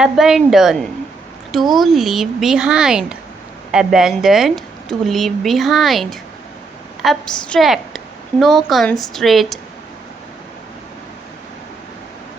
abandon, to leave behind, abandoned, to leave behind. Abstract, no constraint,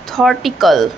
theoretical,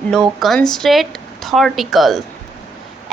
no constraint, theoretical.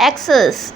Access,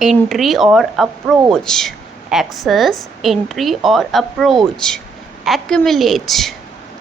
entry or approach, access, entry or approach. Accumulate,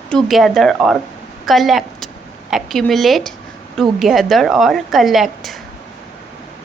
to gather or collect, accumulate, to gather or collect.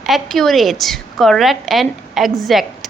Accurate, correct and exact,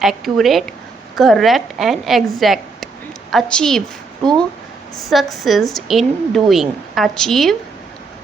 accurate, correct and exact. Achieve, to succeed in doing, achieve,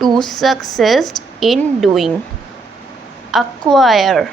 to succeed in doing. Acquire,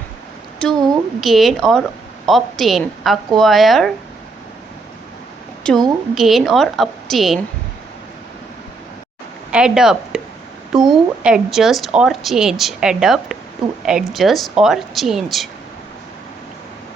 to gain or obtain, acquire, to gain or obtain. Adapt, to adjust or change, adapt, to adjust or change.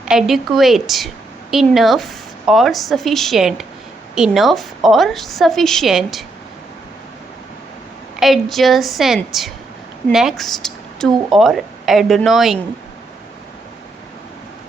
Adequate, enough or sufficient, enough or sufficient. Adjacent, next to or adjoining,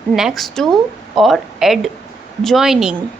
next to or adjoining.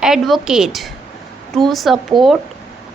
Advocate, to support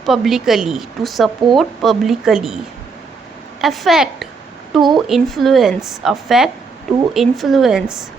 publicly, to support publicly. Affect, to influence, affect, to influence.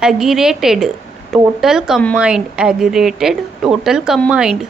Aggregated, total combined, aggregated, total combined.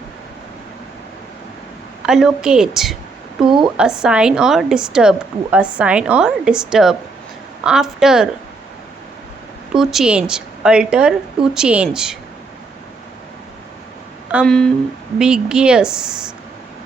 Allocate, to assign or disturb, to assign or disturb. After, to change, alter, to change. Ambiguous,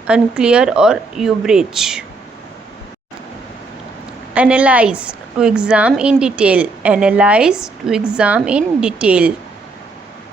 unclear or ubridge. Analyze, to examine in detail, analyze, to examine in detail.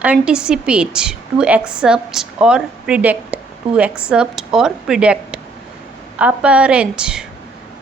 Anticipate, to accept or predict, to accept or predict. Apparent,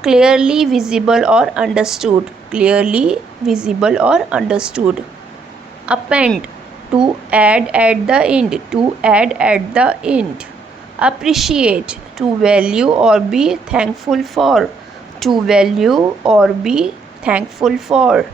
clearly visible or understood, clearly visible or understood. Append, to add at the end, to add at the end. Appreciate, to value or be thankful for, to value or be thankful for.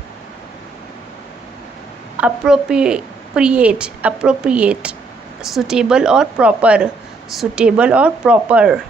Appropriate, appropriate, suitable or proper, suitable or proper.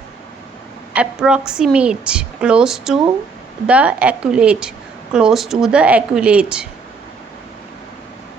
Approximate, close to the accurate, close to the accurate.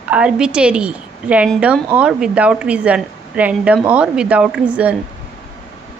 Arbitrary, random or without reason, random or without reason.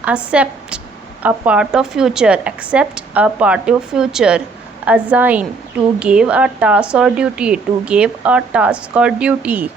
Accept, a part of future, accept, a part of future. Assign, to give a task or duty, to give a task or duty.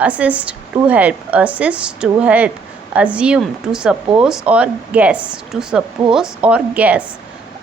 Assist, to help, assist, to help. Assume, to suppose or guess, to suppose or guess.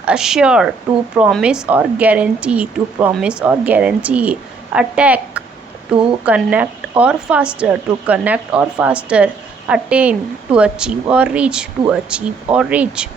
Assure, to promise or guarantee, to promise or guarantee. Attack, to connect or faster, to connect or faster. Attain, to achieve or reach, to achieve or reach.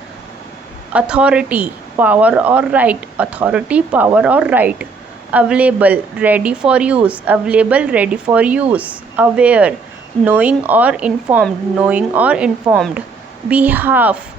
Authority, power or right, authority, power or right. Available, ready for use, available, ready for use. Aware, knowing or informed, knowing or informed. Behalf,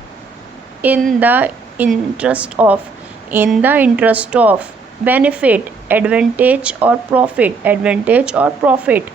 in the interest of, in the interest of. Benefit, advantage or profit, advantage or profit.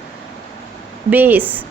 Base,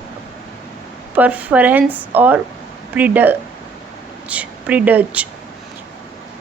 preference or prejudice.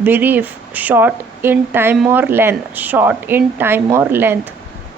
Brief, short in time or length, short in time or length.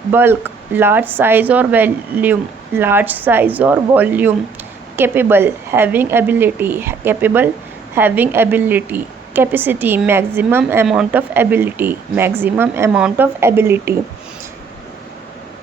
Bulk, large size or volume, large size or volume. Capable, having ability, capable, having ability. Capacity, maximum amount of ability, maximum amount of ability.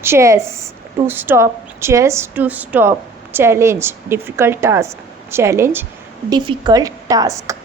Chase, to stop, chase, to stop. Challenge, difficult task, challenge, difficult task.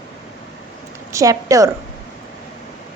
Chapter,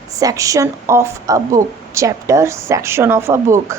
section of a book, chapter, section of a book.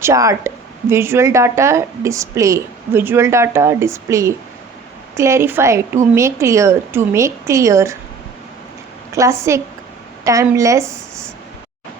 Chart, visual data display, visual data display. Clarify, to make clear, to make clear. Classic, timeless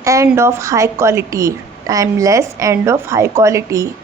and of high quality, timeless and of high quality.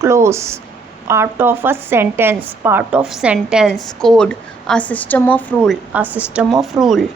Close, part of a sentence, part of sentence. Code, a system of rule, a system of rule.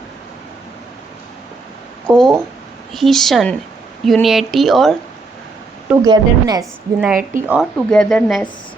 Cohesion, unity or togetherness, unity or togetherness.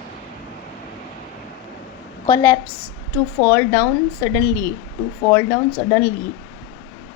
Collapse, to fall down suddenly, to fall down suddenly.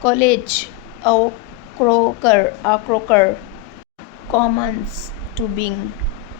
College, a croaker, a croaker. Commons, to being.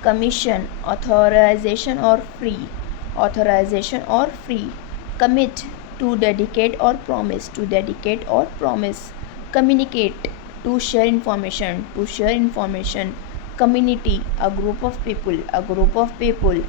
Commission, authorization or free, authorization or free. Commit, to dedicate or promise, to dedicate or promise. Communicate, to share information, to share information. Community, a group of people, a group of people.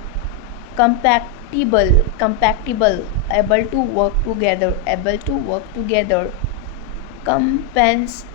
Compatible, compatible, able to work together, able to work together. Compensate,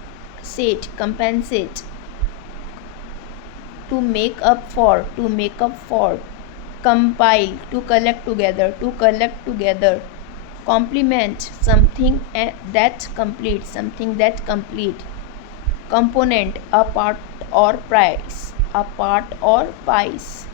compensate, to make up for, to make up for. Compile, to collect together, to collect together. Complement, something that complete, something that complete. Component, a part or price, a part or piece.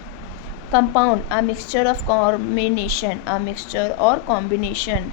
Compound, a mixture of combination, a mixture or combination.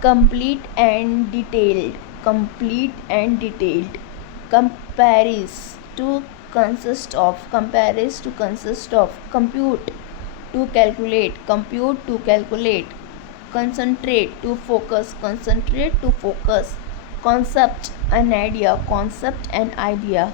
Complete and detailed, complete and detailed. Comparise, to consist of, comparise, to consist of. Compute, to calculate, compute, to calculate. Concentrate, to focus, concentrate, to focus. Concept, an idea, concept, an idea.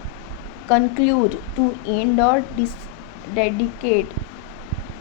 Conclude, to end or dedicate,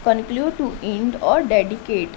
conclude, to end or dedicate.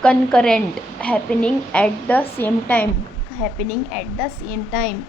Concurrent, happening at the same time, happening at the same time.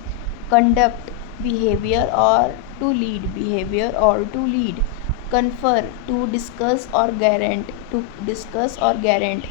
Conduct, behavior or to lead, behavior or to lead. Confer, to discuss or grant, to discuss or grant.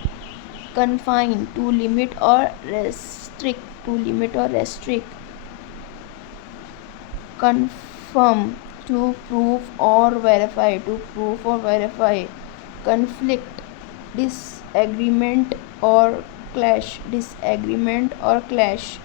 Confine, to limit or restrict, to limit or restrict. Confirm, to prove or verify, to prove or verify. Conflict, disagreement or clash, disagreement or clash.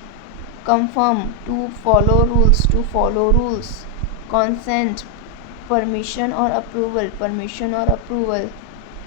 Confirm, to follow rules, to follow rules. Consent, permission or approval, permission or approval.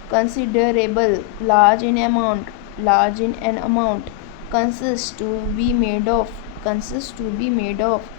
Considerable, large in amount, large in an amount. Consist, to be made of, consist, to be made of.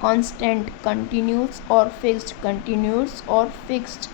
Constant, continuous or fixed, continuous or fixed.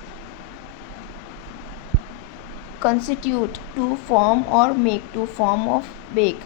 Constitute, to form or make, to form or make.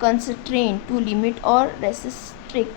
Constrain, to limit or restrict,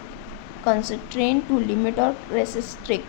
constrain, to limit or restrict.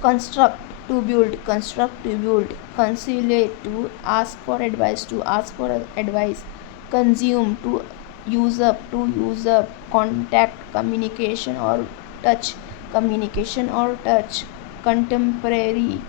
Construct, to build, construct, to build. Conciliate, to ask for advice, to ask for advice. Consume, to use up, to use up. Contact, communication or touch, communication or touch. Contemporary,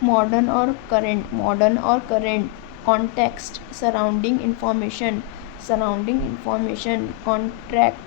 modern or current, modern or current. Context, surrounding information, surrounding information. Contract,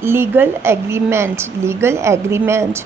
legal agreement, legal agreement.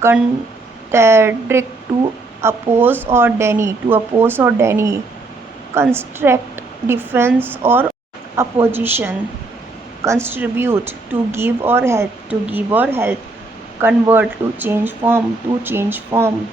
Contradict, to oppose or deny, to oppose or deny. Construct, defense or opposition. Contribute, to give or help, to give or help. Convert, to change form, to change form.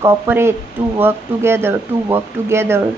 Cooperate, to work together, to work together.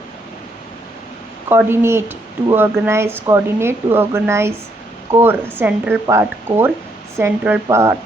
Coordinate, to organize, coordinate, to organize. Core, central part, core, central part.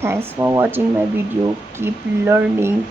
Thanks for watching my video. Keep learning.